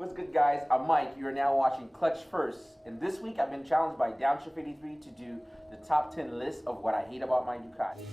What's good, guys? I'm Mike. You're now watching Clutch First. And this week I've been challenged by DOWNSHIFT83 to do the top 10 list of what I hate about my Ducati.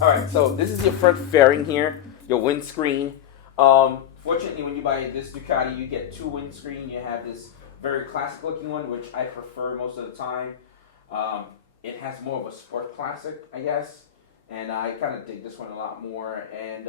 Alright, so this is your front fairing here, your windscreen. Fortunately, when you buy this Ducati, you get two windscreen. You have this very classic looking one, which I prefer most of the time. It has more of a sport classic, I guess, and I kind of dig this one a lot more. And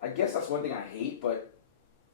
I guess that's one thing I hate, but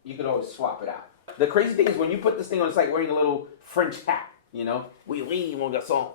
you could always swap it out. The crazy thing is when you put this thing on, it's like wearing a little French hat, you know? Oui, mon garçon.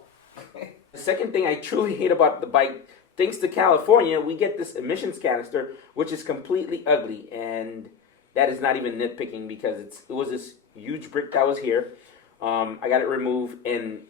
The second thing I truly hate about the bike, thanks to California, we get this emissions canister, which is completely ugly, and that is not even nitpicking because it was this huge brick that was here. I got it removed, and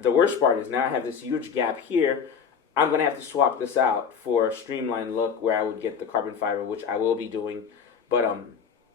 the worst part is now I have this huge gap here. I'm going to have to swap this out for a streamlined look where I would get the carbon fiber, which I will be doing. But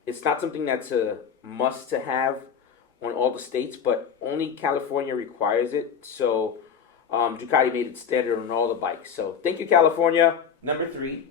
it's not something that's a must to have on all the states, but only California requires it. So Ducati made it standard on all the bikes. So thank you, California. Number 3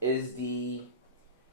is the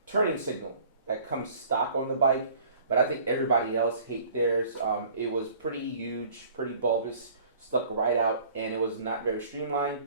turning signal that comes stock on the bike. But I think everybody else hate theirs. It was pretty huge, pretty bulbous, stuck right out, and it was not very streamlined.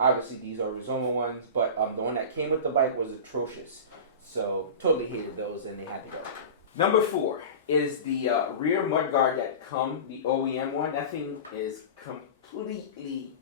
Obviously, these are Rizoma ones, but the one that came with the bike was atrocious. So, totally hated those, and they had to go. Number 4 is the rear mudguard that the OEM one. That thing is completely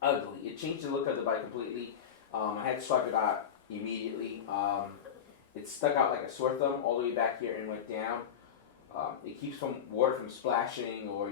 ugly. It changed the look of the bike completely. I had to swap it out immediately. It stuck out like a sore thumb all the way back here and went down. It keeps water from splashing or,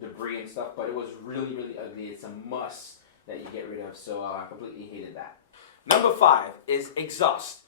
debris and stuff, but it was really, really ugly. It's a must that you get rid of, so I completely hated that. Number 5 is exhaust.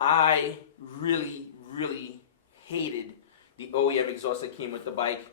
I really, really hated the OEM exhaust that came with the bike.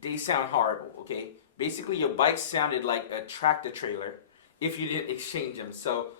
They sound horrible, okay? Basically, your bike sounded like a tractor trailer if you didn't exchange them, so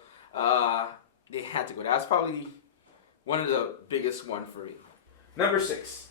they had to go. That was probably one of the biggest one for me. Number 6,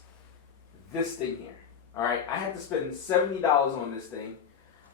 this thing here. All right, I had to spend $70 on this thing.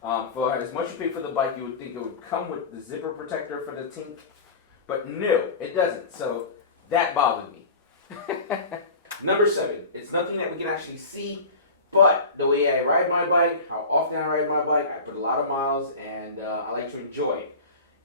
For as much you pay for the bike, you would think it would come with the zipper protector for the tink, but no, it doesn't. So that bothered me. Number 7, it's nothing that we can actually see, but the way I ride my bike, how often I ride my bike, I put a lot of miles, and I like to enjoy it.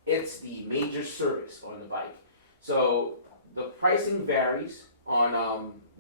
It's the major service on the bike. So the pricing varies on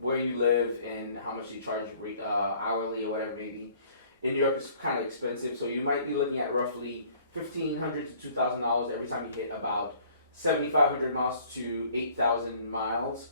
where you live and how much they charge you hourly or whatever it may be. In New York, it's kind of expensive, so you might be looking at roughly $1,500 to $2,000 every time you hit about 7,500 miles to 8,000 miles.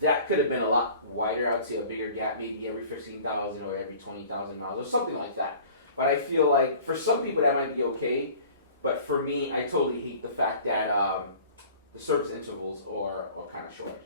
That could have been a lot wider. I would say a bigger gap, maybe every 15,000 or every 20,000 miles or something like that. But I feel like for some people that might be okay. But for me, I totally hate the fact that the service intervals are kind of short.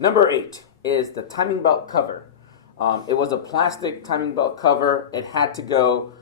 Number 8 is the timing belt cover. It was a plastic timing belt cover. It had to go.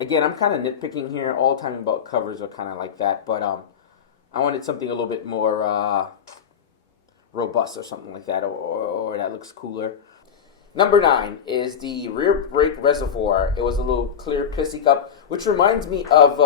Again, I'm kind of nitpicking here. All timing belt covers are kind of like that. But I wanted something a little bit more robust or something like that, or that looks cooler. Number 9 is the rear brake reservoir. It was a little clear pissy cup, which reminds me of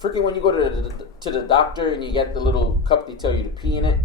freaking when you go to the doctor and you get the little cup they tell you to pee in it.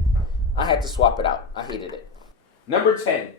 I had to swap it out. I hated it. Number 10,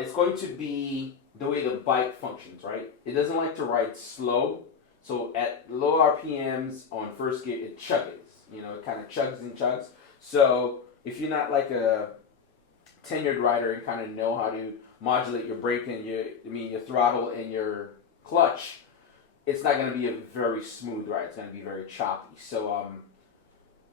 it's going to be the way the bike functions, right? It doesn't like to ride slow, so at low RPMs on first gear, it chugs. It kind of chugs and chugs. So if you're not like a tenured rider and kind of know how to modulate your brake and your throttle and your clutch, it's not going to be a very smooth ride. It's going to be very choppy. So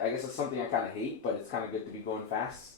I guess it's something I kind of hate, but it's kind of good to be going fast.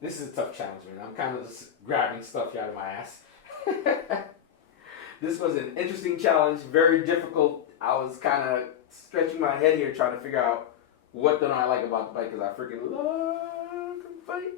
This is a tough challenge, man. I'm kind of just grabbing stuff out of my ass. This was an interesting challenge, very difficult. I was kind of stretching my head here trying to figure out what don't I like about the bike, because I freaking love the bike.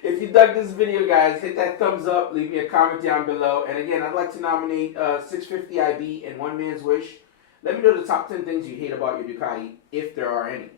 If you dug this video, guys, hit that thumbs up, leave me a comment down below. And again, I'd like to nominate 650 IB and One Man's Wish. Let me know the top 10 things you hate about your Ducati, if there are any.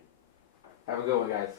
Have a good one, guys.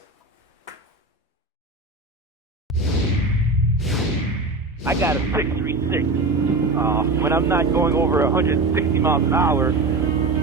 I got a 636. when I'm not going over 160 miles an hour,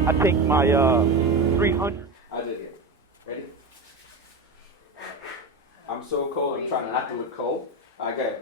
I take my 300. I did it. Ready? I'm so cold, I'm trying not to look cold. Okay.